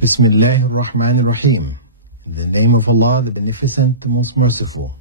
Bismillahir Rahmanir Rahim. In the name of Allah, the Beneficent, the Most Merciful.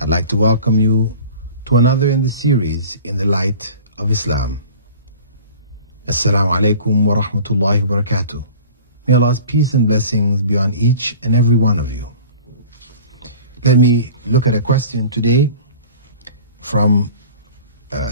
I'd like to welcome you to another in the series, In the Light of Islam. Assalamu alaikum wa rahmatullahi wa barakatuh. May Allah's peace and blessings be on each and every one of you. Let me look at a question today from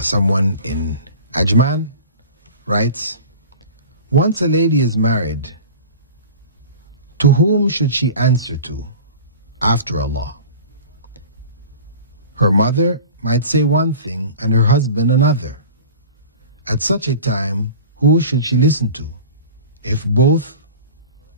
someone in Ajman. Writes, once a lady is married, to whom should she answer to after Allah? Her mother might say one thing and her husband another. At such a time, who should she listen to if both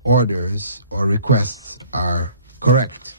orders or requests are correct?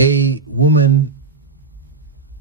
A woman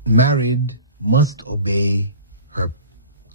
married must obey her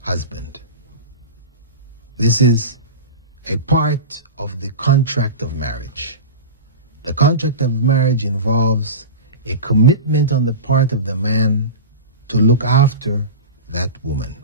husband. This is a part of the contract of marriage. The contract of marriage involves a commitment on the part of the man to look after that woman.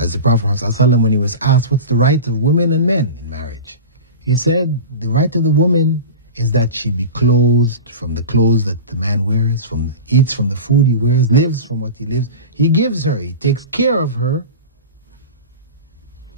As the Prophet ﷺ, when he was asked what's the right of women and men in marriage, he said the right of the woman is that she be clothed from the clothes that the man wears, eats from the food he wears, lives from what he lives. He gives her, he takes care of her.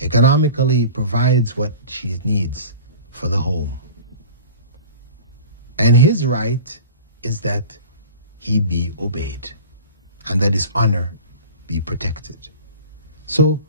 Economically, he provides what she needs for the home. And his right is that he be obeyed and that his honor be protected. So,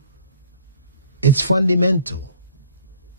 it's fundamental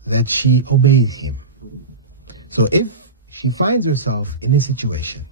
that she obeys him. So if she finds herself in a situation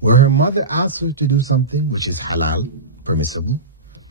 where her mother asks her to do something which is halal, permissible,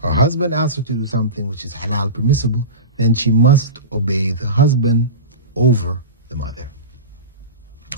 her husband asks her to do something which is halal, permissible, then she must obey the husband over the mother.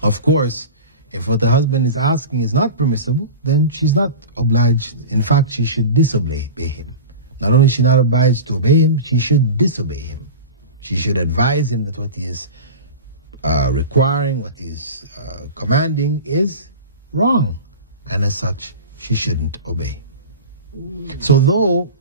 Of course, if what the husband is asking is not permissible, then she's not obliged. In fact, she should disobey him. Not only is she not obliged to obey him, she should disobey him. She should advise him that what he is requiring, what he's commanding is wrong, and as such she shouldn't obey. So though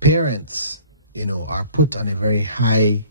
parents are put on a very high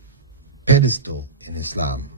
pedestal in Islam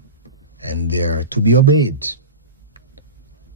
and they're to be obeyed,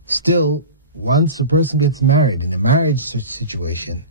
still once a person gets married in a marriage situation,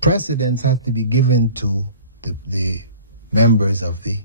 precedence has to be given to the members of the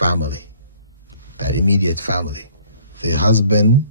family, that immediate family. The husband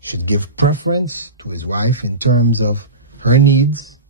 should give preference to his wife in terms of her needs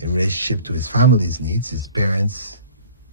in relationship to his family's needs, his parents,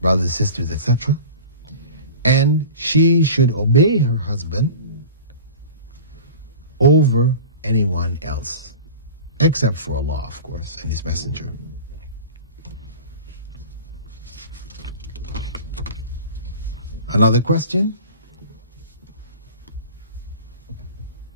brothers, sisters, etc. And she should obey her husband over anyone else, except for Allah, of course, and His Messenger. Another question.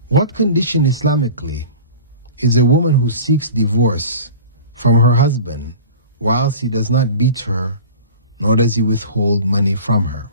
What condition Islamically is a woman who seeks divorce from her husband whilst he does not beat her, nor does he withhold money from her?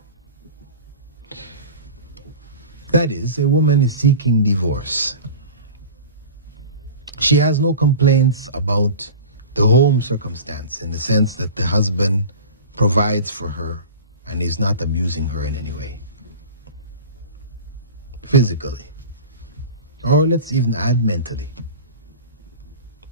That is, a woman is seeking divorce. She has no complaints about the home circumstance, in the sense that the husband provides for her and is not abusing her in any way, physically. Or let's even add mentally.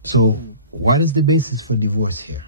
So, what is the basis for divorce here?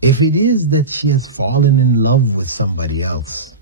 If it is that she has fallen in love with somebody else,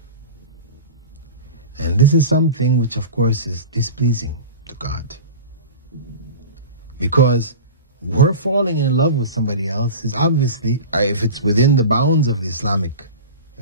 and this is something which of course is displeasing to God, because her falling in love with somebody else is obviously, if it's within the bounds of Islamic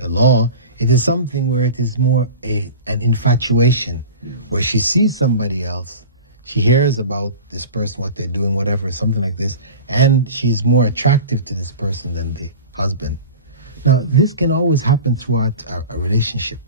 law, it is something where it is more an infatuation, where she sees somebody else, she hears about this person, what they're doing, whatever, something like this, and she's more attractive to this person than the husband. Now, this can always happen throughout a relationship,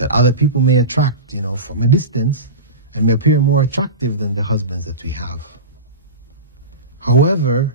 that other people may attract, from a distance, and may appear more attractive than the husbands that we have. However,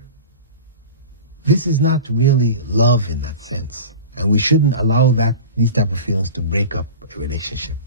this is not really love in that sense. And we shouldn't allow these type of feelings to break up a relationship.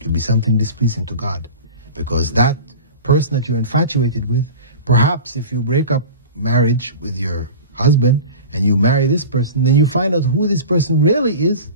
It will be something displeasing to God. Because that person that you're infatuated with, perhaps if you break up marriage with your husband and you marry this person, then you find out who this person really is.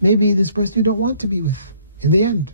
Maybe this person you don't want to be with in the end.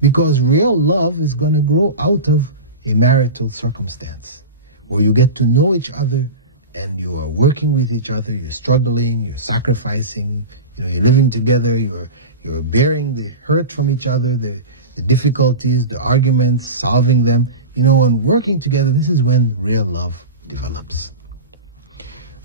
Because real love is going to grow out of a marital circumstance where you get to know each other and you are working with each other, you're struggling, you're sacrificing, you're living together, you're bearing the hurt from each other, the difficulties, the arguments, solving them, and working together. This is when real love develops.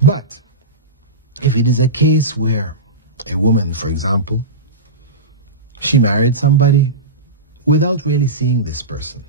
But if it is a case where a woman, for example, she married somebody without really seeing this person,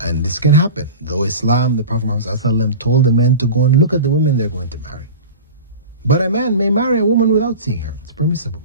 and this can happen. Though Islam, the Prophet Muhammad told the men to go and look at the women they're going to marry. But a man may marry a woman without seeing her. It's permissible.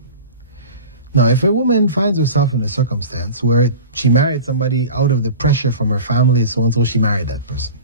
Now, if a woman finds herself in a circumstance where she married somebody out of the pressure from her family, so and so, she married that person.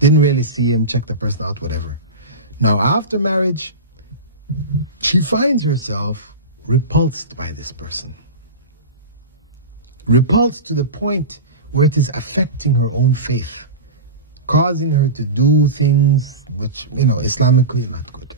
Didn't really see him, check the person out, whatever. Now, after marriage, she finds herself repulsed by this person. Repulsed to the point where it is affecting her own faith, causing her to do things which, Islamically not good.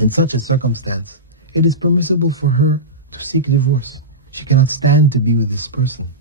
In such a circumstance, it is permissible for her to seek divorce. She cannot stand to be with this person.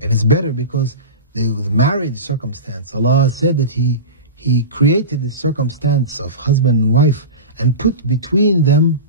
And it's better because the marriage circumstance, Allah said that He created this circumstance of husband and wife and put between them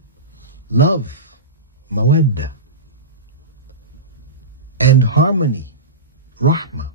love, mawadda, and harmony, rahmah,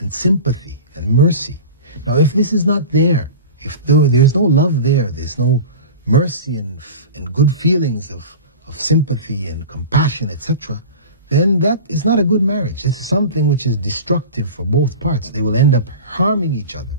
and sympathy, and mercy. Now, if this is not there, if there's no love there, there's no mercy and good feelings of sympathy and compassion, etc., then that is not a good marriage. This is something which is destructive for both parts. They will end up harming each other.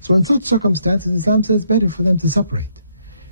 So in such circumstances, Islam says it's better for them to separate.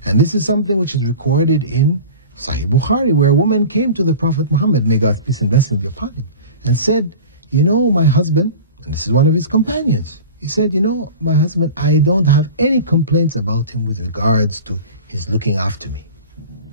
And this is something which is recorded in Sahih Bukhari, where a woman came to the Prophet Muhammad, may God's peace and blessings be upon him, and said, my husband, and this is one of his companions, he said, my husband, I don't have any complaints about him with regards to his looking after me.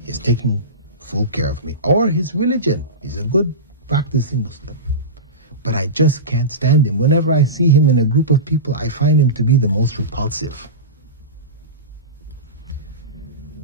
He's taking full care of me. Or his religion. He's a good practicing Muslim. But I just can't stand him. Whenever I see him in a group of people, I find him to be the most repulsive.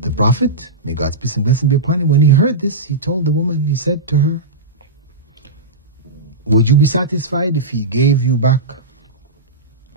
The Prophet, may God's peace and blessing be upon him, when he heard this, he told the woman, he said to her, would you be satisfied if he gave you back,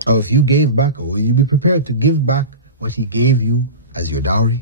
or if you gave back, or will you be prepared to give back what he gave you as your dowry?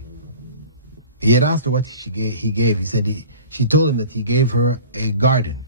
He had asked her what he gave. He said she told him that he gave her a garden,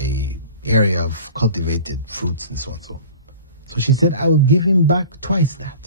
a area of cultivated fruits and so on. So she said, I will give him back twice that.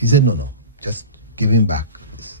He said, no, just give him back.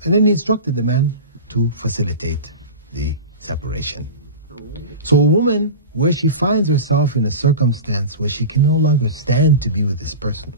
And then he instructed the man to facilitate the separation. So a woman, where she finds herself in a circumstance where she can no longer stand to be with this person,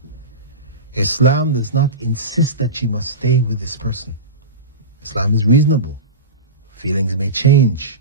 Islam does not insist that she must stay with this person. Islam is reasonable. Feelings may change.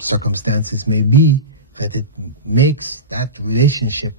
Circumstances may be that it makes that relationship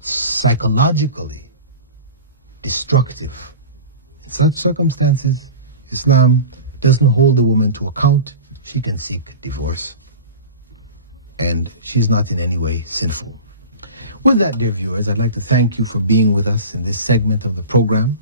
psychologically destructive. In such circumstances, Islam doesn't hold the woman to account. She can seek divorce. And she's not in any way sinful. With that, dear viewers, I'd like to thank you for being with us in this segment of the program,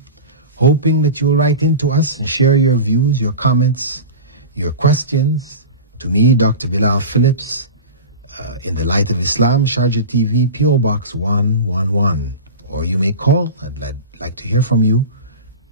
hoping that you'll write into us and share your views, your comments, your questions to me, Dr. Bilal Phillips, in the Light of Islam, Sharjah TV, P.O. Box 111. Or you may call, I'd like to hear from you,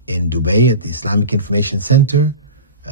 in Dubai at the Islamic Information Center,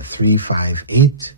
358-190.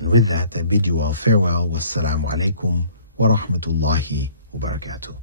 And with that, I bid you all farewell. Wassalamu alaikum wa rahmatullahi wa barakatuh.